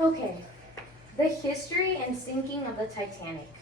Okay, the history and sinking of the Titanic.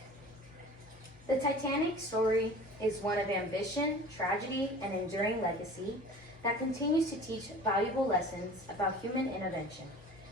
The Titanic story is one of ambition, tragedy, and enduring legacy that continues to teach valuable lessons about human intervention,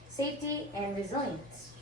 safety, and resilience.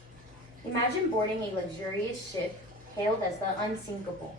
Imagine boarding a luxurious ship hailed as the unsinkable,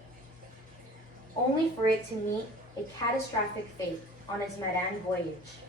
only for it to meet a catastrophic fate on its maiden voyage.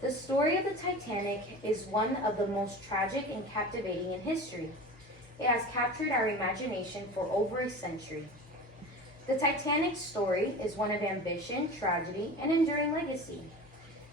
The story of the Titanic is one of the most tragic and captivating in history. It has captured our imagination for over a century. The Titanic story is one of ambition, tragedy, and enduring legacy.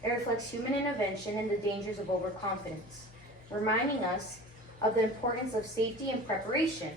It reflects human intervention and the dangers of overconfidence, reminding us of the importance of safety and preparation.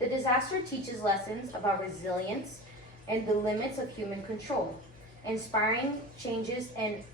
The disaster teaches lessons about resilience and the limits of human control, inspiring changes in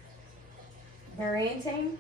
maritime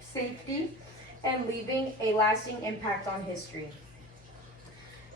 safety and leaving a lasting impact on history.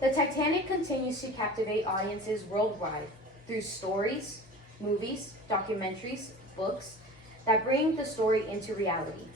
The Titanic continues to captivate audiences worldwide through stories, movies, documentaries, books that bring the story into reality.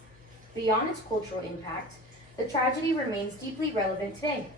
Beyond its cultural impact, the tragedy remains deeply relevant today,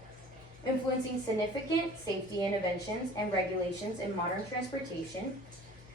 influencing significant safety interventions and regulations in modern transportation,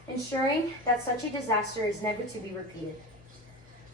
ensuring that such a disaster is never to be repeated.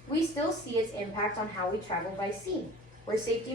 We still see its impact on how we travel by sea, where safety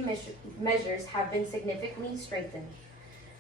measures have been significantly strengthened.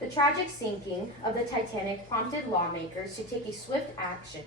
The tragic sinking of the Titanic prompted lawmakers to take a swift action,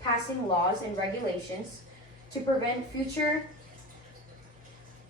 passing laws and regulations to prevent future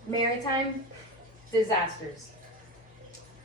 maritime disasters.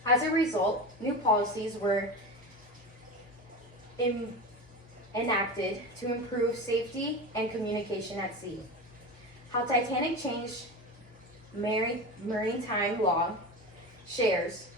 As a result, new policies were enacted to improve safety and communication at sea. How Titanic changed maritime law shares.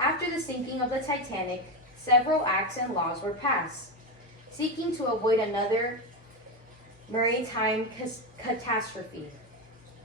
After the sinking of the Titanic, several acts and laws were passed, seeking to avoid another maritime catastrophe.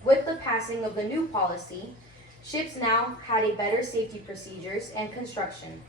With the passing of the new policy, ships now had a better safety procedures and construction,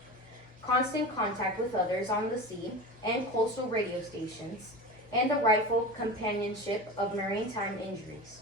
constant contact with others on the sea and coastal radio stations, and the rightful companionship of maritime injuries.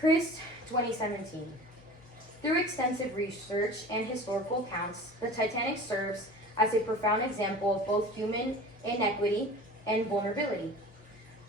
Chris, 2017. Through extensive research and historical accounts, the Titanic serves as a profound example of both human inequity and vulnerability.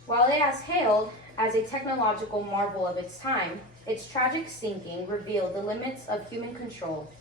While it is hailed as a technological marvel of its time, its tragic sinking revealed the limits of human control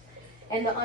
and the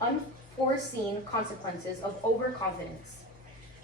unforeseen consequences of overconfidence,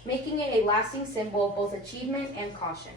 making it a lasting symbol of both achievement and caution.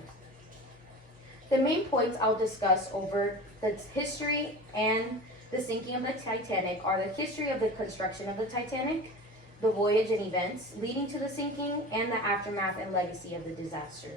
The main points I'll discuss over the history and the sinking of the Titanic are the history of the construction of the Titanic, the voyage and events leading to the sinking, and the aftermath and legacy of the disaster.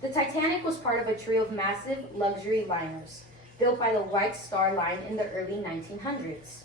The Titanic was part of a trio of massive luxury liners built by the White Star Line in the early 1900s.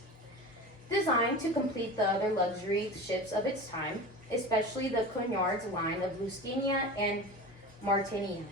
Designed to complete the other luxury ships of its time, especially the Cunard's line of Lusitania and Mauretania,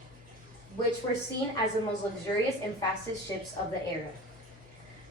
which were seen as the most luxurious and fastest ships of the era.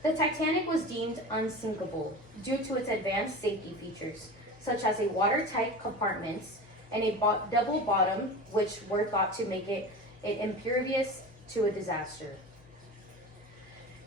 The Titanic was deemed unsinkable due to its advanced safety features, such as a watertight compartments and a double bottom, which were thought to make it impervious to a disaster.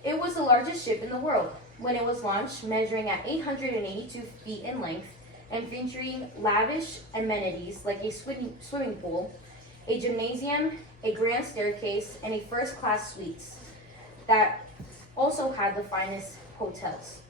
It was the largest ship in the world when it was launched, measuring at 882 feet in length and featuring lavish amenities like a swimming pool, a gymnasium, a grand staircase, and a first-class suites that also had the finest hotels.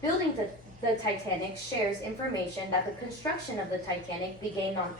Building the Titanic shares information that the construction of the Titanic began on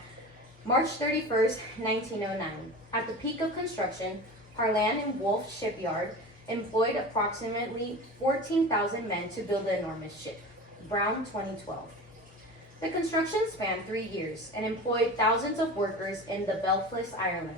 March 31st, 1909. At the peak of construction, Harland and Wolff Shipyard employed approximately 14,000 men to build the enormous ship. Brown, 2012. The construction spanned 3 years and employed thousands of workers in the Belfast, Ireland.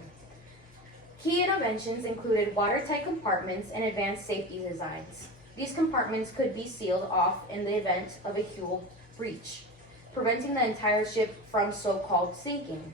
Key innovations included watertight compartments and advanced safety designs. These compartments could be sealed off in the event of a fuel breach, preventing the entire ship from so-called sinking.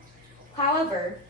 However,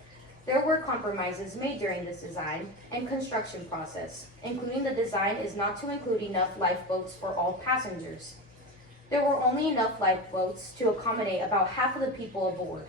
there were compromises made during this design and construction process, including the design is not to include enough lifeboats for all passengers. There were only enough lifeboats to accommodate about half of the people aboard,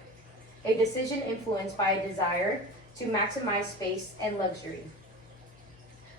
a decision influenced by a desire to maximize space and luxury.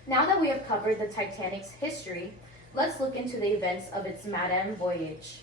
Now that we have covered the Titanic's history, let's look into the events of its maiden voyage.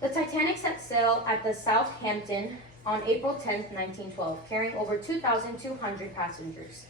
The Titanic set sail at the Southampton on April 10, 1912, carrying over 2,200 passengers.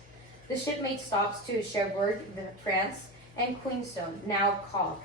The ship made stops to Cherbourg, France, and Queenstown, now Cobh,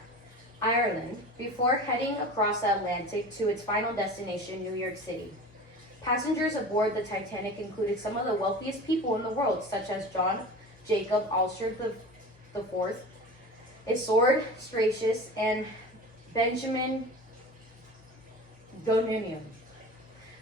Ireland, before heading across the Atlantic to its final destination, New York City. Passengers aboard the Titanic included some of the wealthiest people in the world, such as John Jacob Astor IV, Isolde Strauss, and Benjamin Goninium,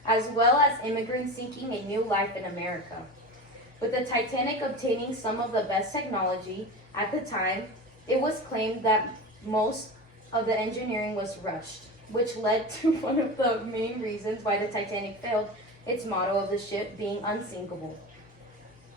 as well as immigrants seeking a new life in America. With the Titanic obtaining some of the best technology at the time, it was claimed that most of the engineering was rushed, which led to one of the main reasons why the Titanic failed, its motto of the ship being unsinkable.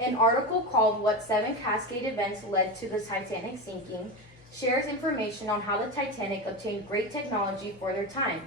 An article called What 7 Cascade Events Led to the Titanic Sinking shares information on how the Titanic obtained great technology for their time.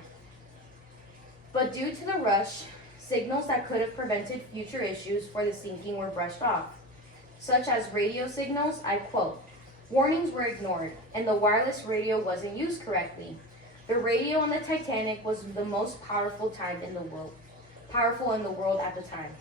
But due to the rush, signals that could have prevented future issues for the sinking were brushed off, such as radio signals. I quote, "Warnings were ignored, and the wireless radio wasn't used correctly. The radio on the Titanic was the most powerful in the world at the time.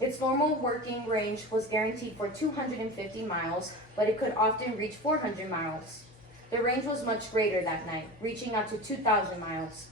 Its normal working range was guaranteed for 250 miles, but it could often reach 400 miles. The range was much greater that night, reaching out to 2,000 miles.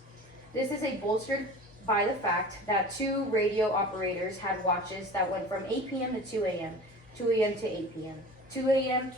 This is bolstered by the fact that 2 radio operators had watches that went from 8 p.m. to 2 a.m., 2 a.m. to 8 p.m., 2 a.m.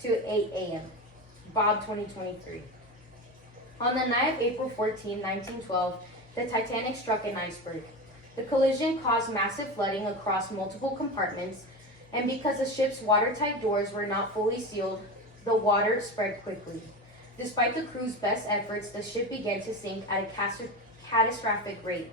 to 8 a.m. Bob 2023. On the night of April 14, 1912, the Titanic struck an iceberg. The collision caused massive flooding across multiple compartments, and because the ship's watertight doors were not fully sealed, the water spread quickly. Despite the crew's best efforts, the ship began to sink at a catastrophic rate.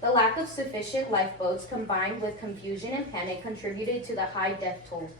The lack of sufficient lifeboats combined with confusion and panic contributed to the high death toll.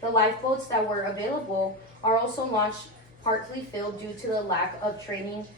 The lifeboats that were available are also launched partly filled due to the lack of training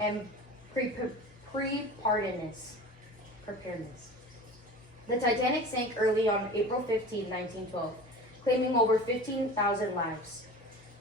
and preparedness. The Titanic sank early on April 15, 1912, claiming over 15,000 lives.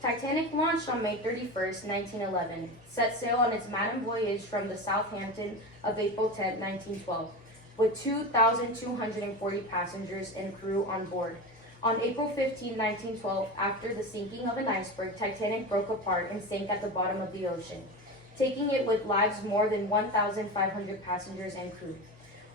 Titanic launched on May 31, 1911, set sail on its maiden voyage from the Southampton of April 10, 1912, with 2,240 passengers and crew on board. On April 15, 1912, after the sinking of an iceberg, Titanic broke apart and sank at the bottom of the ocean, taking it with lives more than 1,500 passengers and crew.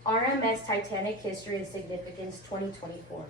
RMS Titanic History and Significance 2024.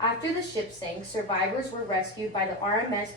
After the ship sank, survivors were rescued by the RMS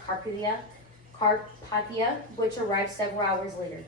Carpathia, which arrived several hours later.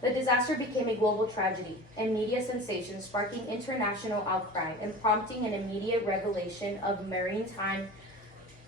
The disaster became a global tragedy and media sensation, sparking international outcry and prompting an immediate revelation of maritime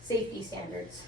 safety standards.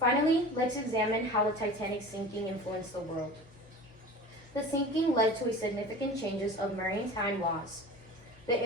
Finally, let's examine how the Titanic sinking influenced the world. The sinking led to significant changes of maritime laws. The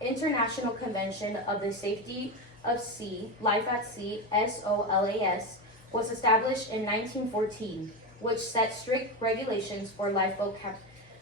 International Convention of the Safety of Sea, Life at Sea, SOLAS, was established in 1914, which set strict regulations for lifeboat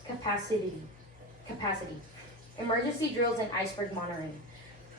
capacity, emergency drills, and iceberg monitoring.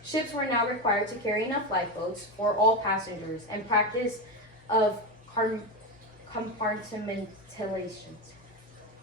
Ships were now required to carry enough lifeboats for all passengers and practice of compartmentalization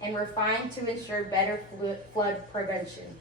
and refined to ensure better flood prevention.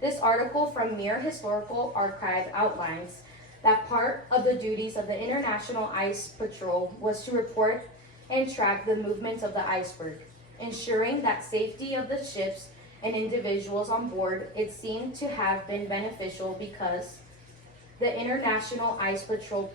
This article from Mere Historical Archive outlines that part of the duties of the International Ice Patrol was to report and track the movements of the iceberg, ensuring that safety of the ships and individuals on board. It seemed to have been beneficial because the International Ice Patrol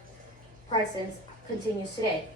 presence continues today.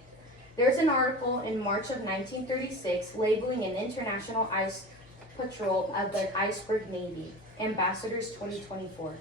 There's an article in March of 1936 labeling an International Ice Patrol of the Iceberg Navy, Ambassadors 2024.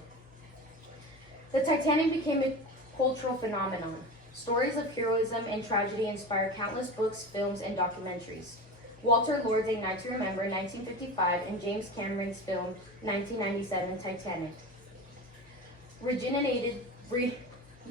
The Titanic became a cultural phenomenon. Stories of heroism and tragedy inspired countless books, films, and documentaries. Walter Lord's A Night to Remember, 1955, and James Cameron's film, 1997, Titanic,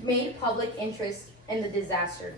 made public interest in the disaster,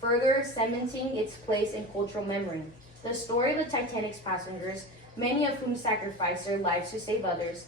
further cementing its place in cultural memory. The story of the Titanic's passengers, many of whom sacrificed their lives to save others,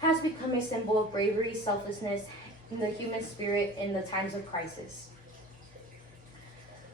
has become a symbol of bravery, selflessness, the human spirit in the times of crisis.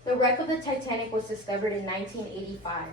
The wreck of the Titanic was discovered in 1985.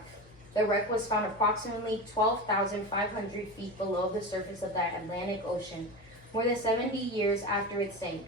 The wreck was found approximately 12,500 feet below the surface of the Atlantic Ocean, more than 70 years after it sank.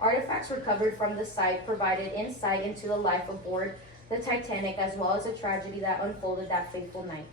Artifacts recovered from the site provided insight into the life aboard the Titanic, as well as the tragedy that unfolded that fateful night.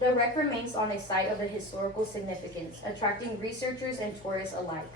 The wreck remains on a site of historical significance, attracting researchers and tourists alike.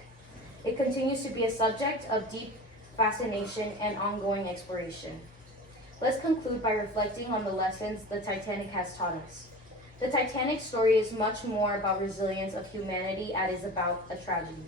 It continues to be a subject of deep fascination and ongoing exploration. Let's conclude by reflecting on the lessons the Titanic has taught us. The Titanic story is much more about resilience of humanity as it is about a tragedy.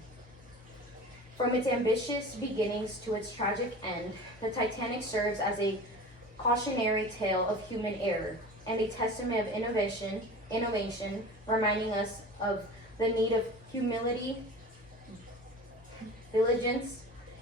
From its ambitious beginnings to its tragic end, the Titanic serves as a cautionary tale of human error and a testament of innovation, reminding us of the need of humility, diligence,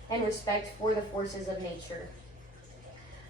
and respect for the forces of nature.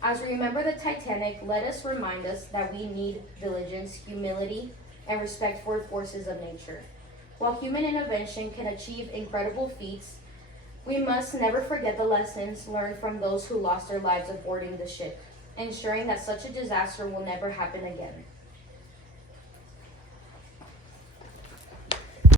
As we remember the Titanic, let us remind us that we need diligence, humility, and respect for forces of nature. While human intervention can achieve incredible feats, we must never forget the lessons learned from those who lost their lives aboarding the ship, ensuring that such a disaster will never happen again.